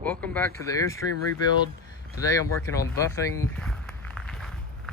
Welcome back to the Airstream rebuild. Today I'm working on buffing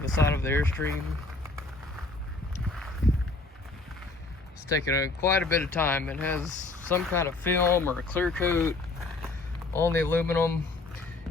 the side of the Airstream. It's taken quite a bit of time. It has some kind of film or a clear coat on the aluminum.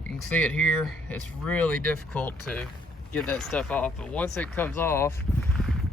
You can see it here. It's really difficult to get that stuff off, but once it comes off,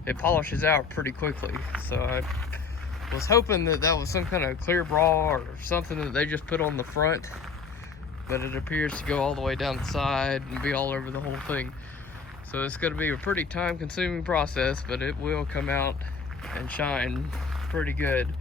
it polishes out pretty quickly. So I was hoping that was some kind of clear bra or something that they just put on the front, but it appears to go all the way down the side and be all over the whole thing. So it's going to be a pretty time-consuming process, but it will come out and shine pretty good.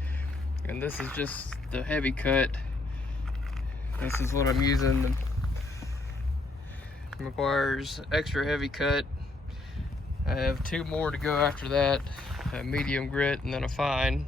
And this is just the heavy cut. This is what I'm using. It requires extra heavy cut. I have two more to go after that, a medium grit and then a fine.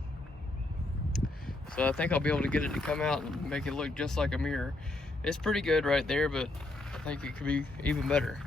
So I think I'll be able to get it to come out and make it look just like a mirror. It's pretty good right there, but I think it could be even better.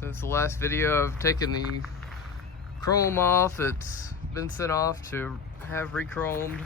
Since the last video, I've taken the chrome off. It's been sent off to have re-chromed.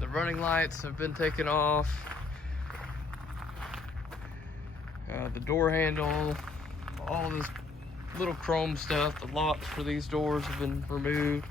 The running lights have been taken off. The door handle, all this little chrome stuff, the locks for these doors have been removed.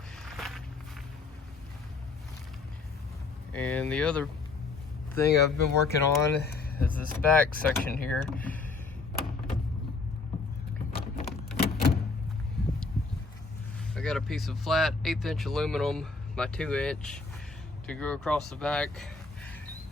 And the other thing I've been working on is this back section here. I got a piece of flat 1/8 inch aluminum by 2 inch to go across the back.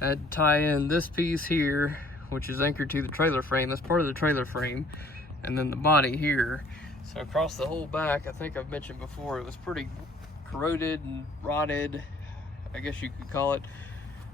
I had to tie in this piece here, which is anchored to the trailer frame. That's part of the trailer frame. And then the body here. So across the whole back, I think I've mentioned before, it was pretty corroded and rotted, I guess you could call it.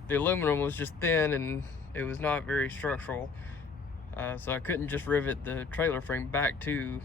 The aluminum was just thin and it was not very structural. So I couldn't just rivet the trailer frame back to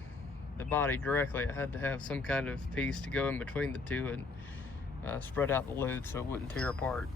the body directly. I had to have some kind of piece to go in between the two and spread out the load so it wouldn't tear apart.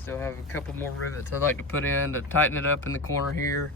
Still have a couple more rivets I'd like to put in to tighten it up in the corner here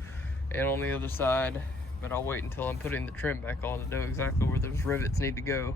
and on the other side, but I'll wait until I'm putting the trim back on to know exactly where those rivets need to go.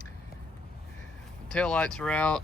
The tail lights are out,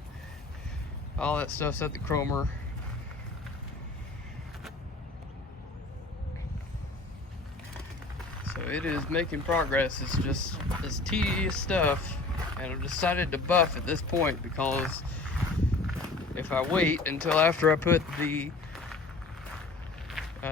all that stuff's at the chromer. So it is making progress. It's just this tedious stuff, and I've decided to buff at this point because if I wait until after I put the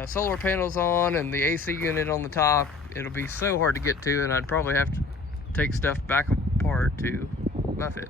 solar panels on and the AC unit on the top, it'll be so hard to get to, and I'd probably have to take stuff back apart to buff it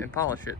and polish it.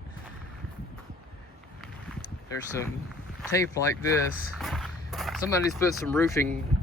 There's some tape like this. Somebody's put some roofing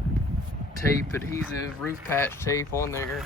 tape, adhesive roof patch tape on there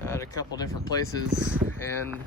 at a couple different places, and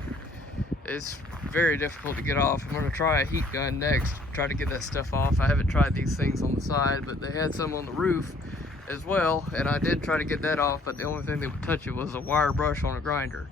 it's very difficult to get off. I'm going to try a heat gun next, try to get that stuff off. I haven't tried these things on the side, but they had some on the roof as well, and I did try to get that off, but the only thing that would touch it was a wire brush on a grinder.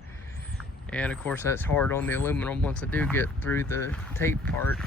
And of course that's hard on the aluminum once I do get through the tape part.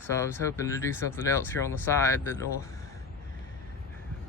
So I was hoping to do something else here on the side that'll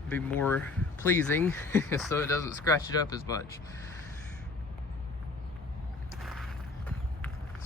be more pleasing so it doesn't scratch it up as much.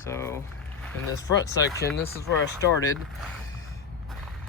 So in this front section, this is where I started.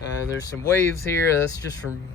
There's some waves here. That's just from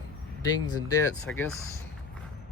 dings and dents, I guess,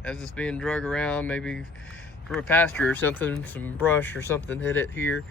as it's being drug around, maybe through a pasture or something, some brush or something hit it here,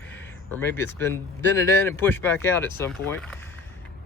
or maybe it's been dented in and pushed back out at some point.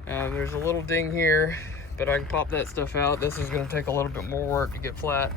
There's a little ding here, but I can pop that stuff out. This is going to take a little bit more work to get flat.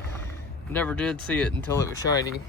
Never did see it until it was shiny.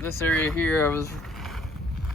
This area here, I was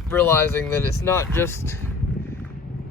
realizing that it's not just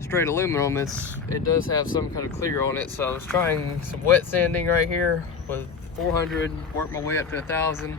straight aluminum, it does have some kind of clear on it. So I was trying some wet sanding right here with 400, worked my way up to 1,000,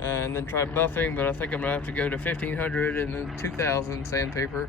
and then tried buffing, but I think I'm gonna have to go to 1,500 and then 2,000 sandpaper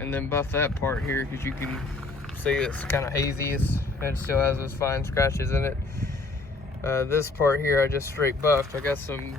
and then buff that part here, because you can see it's kind of hazy and it still has those fine scratches in it. This part here I just straight buffed. I got some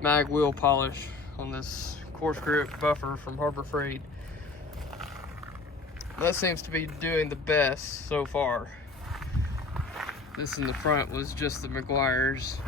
mag wheel polish on this coarse grip buffer from Harbor Freight. That seems to be doing the best so far. This in the front was just the Meguiar's,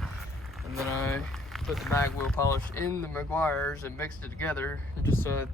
and then I put the mag wheel polish in the Meguiar's and mixed it together, just so I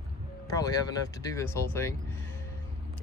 probably have enough to do this whole thing.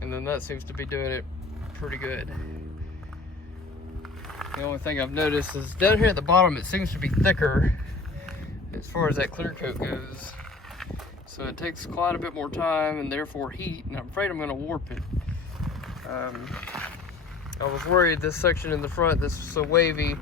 And then that seems to be doing it pretty good. The only thing I've noticed is down here at the bottom it seems to be thicker as far as that clear coat goes. So it takes quite a bit more time and therefore heat, and I'm afraid I'm going to warp it. I was worried this section in the front, this was so wavy,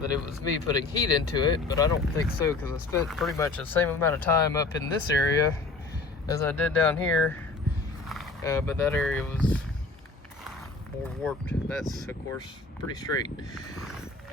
that it was me putting heat into it, but I don't think so, because I spent pretty much the same amount of time up in this area as I did down here, but that area was more warped. That's, of course, pretty straight,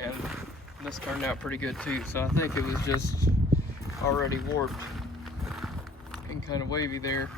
and this turned out pretty good too, so I think it was just already warped and kind of wavy there.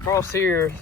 Across here,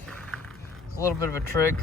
a little bit of a trick.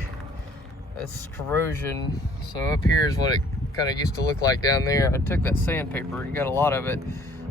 It's corrosion. So up here is what it kind of used to look like down there. I took that sandpaper and got a lot of it.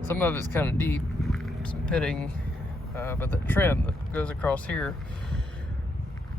Some of it's kind of deep, some pitting, but the trim that goes across here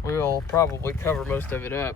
will probably cover most of it up.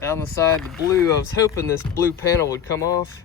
Down the side, the blue, I was hoping this blue panel would come off.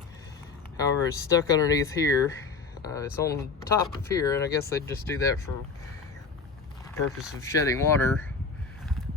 However, it's stuck underneath here. It's on top of here, and I guess they just do that for purpose of shedding water,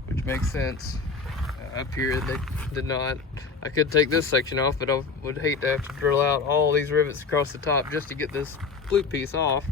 which makes sense. Up here they did not. I could take this section off, but I would hate to have to drill out all these rivets across the top just to get this blue piece off.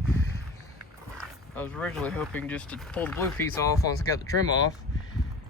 I was originally hoping just to pull the blue piece off once I got the trim off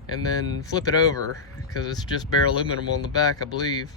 and then flip it over, because it's just bare aluminum on the back, I believe.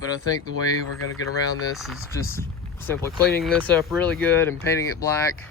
But I think the way we're going to get around this is just simply cleaning this up really good and painting it black,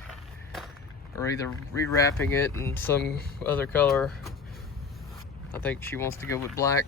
or either rewrapping it in some other color. I think she wants to go with black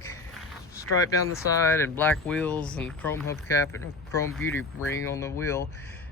stripe down the side and black wheels and chrome hubcap and a chrome beauty ring on the wheel,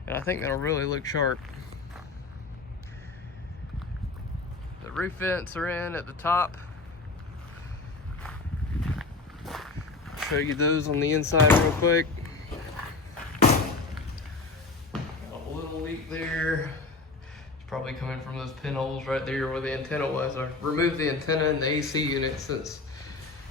and I think that'll really look sharp. The roof vents are in at the top. Show you those on the inside real quick. A little leak there. It's probably coming from those pinholes right there where the antenna was. I removed the antenna and the AC unit since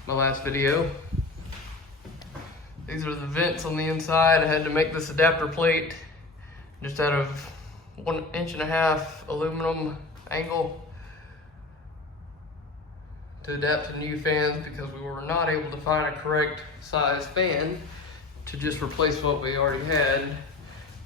my last video. These are the vents on the inside. I had to make this adapter plate just out of 1.5 inch aluminum angle to adapt to new fans, because we were not able to find a correct size fan to just replace what we already had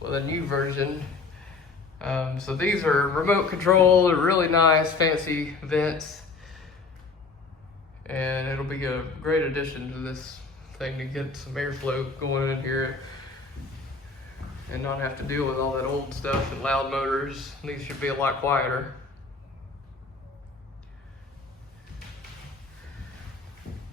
with a new version. So these are remote control. They're really nice, fancy vents, and it'll be a great addition to this thing to get some airflow going in here and not have to deal with all that old stuff and loud motors. These should be a lot quieter.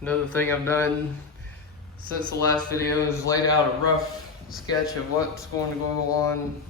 Another thing I've done since the last video is laid out a rough sketch of what's going to go on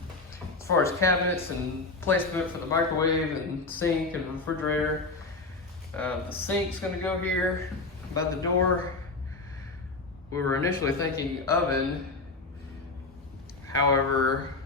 as far as cabinets and placement for the microwave and sink and refrigerator. The sink's going to go here by the door. We were initially thinking oven, however,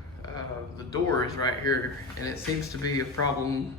the door is right here and it seems to be a problem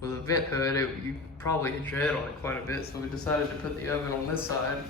with a vent hood. You probably hit your head on it quite a bit, so we decided to put the oven on this side.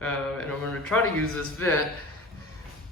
And I'm going to try to use this vent,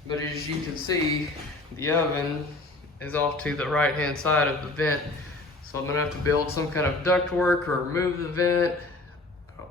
but as you can see, the oven is off to the right hand side of the vent, so I'm going to have to build some kind of ductwork or move the vent.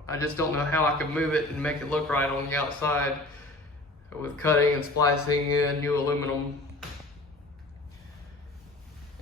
I just don't know how I can move it and make it look right on the outside with cutting and splicing in new aluminum.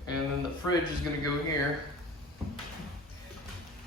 And then the fridge is going to go here.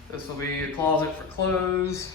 This will be a closet for clothes.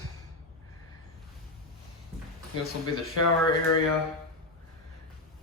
This will be the shower area.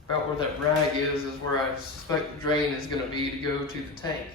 About where that rag is where I suspect the drain is going to be to go to the tank.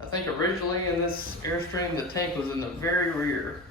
I think originally in this Airstream the tank was in the very rear.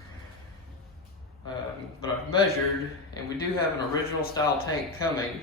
But I've measured and we do have an original style tank coming.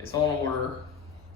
It's on order,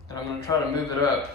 and I'm going to try to move it up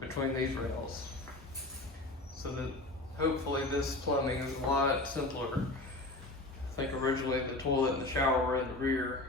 between these rails so that hopefully this plumbing is a lot simpler. I think originally the toilet and the shower were in the rear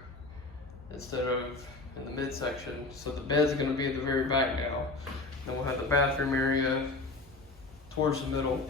instead of in the midsection. So the bed's gonna be at the very back now. Then we'll have the bathroom area towards the middle.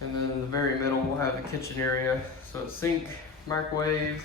And then in the very middle, we'll have the kitchen area. So it's sink, microwave,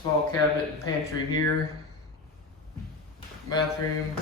small cabinet and pantry here, bathroom,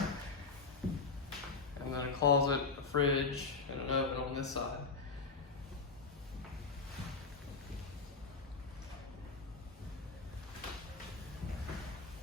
and then a closet, a fridge, and an oven on this side.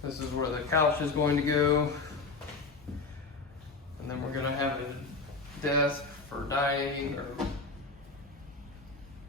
This is where the couch is going to go. And then we're gonna have a desk for dining or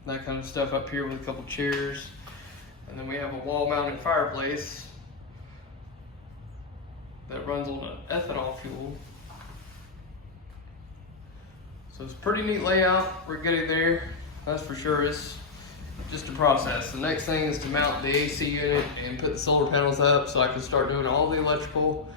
that kind of stuff up here with a couple chairs. And then we have a wall-mounted fireplace that runs on an ethanol fuel. So it's a pretty neat layout. We're getting there, that's for sure. It's just a process. The next thing is to mount the AC unit and put the solar panels up so I can start doing all the electrical.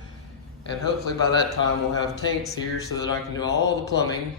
And hopefully by that time we'll have tanks here so that I can do all the plumbing.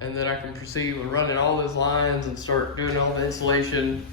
And then I can proceed with running all those lines and start doing all the insulation.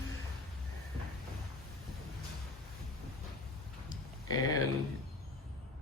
And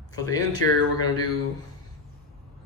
for the interior, we're gonna do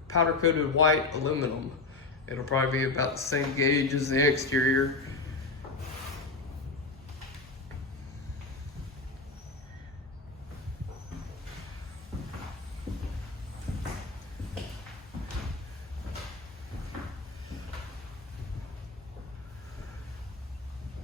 powder coated white aluminum. It'll probably be about the same gauge as the exterior.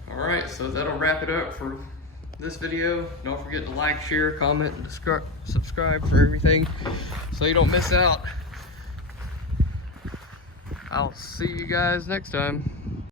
Alright, so that'll wrap it up for this video. Don't forget to like, share, comment, and subscribe for everything so you don't miss out. I'll see you guys next time.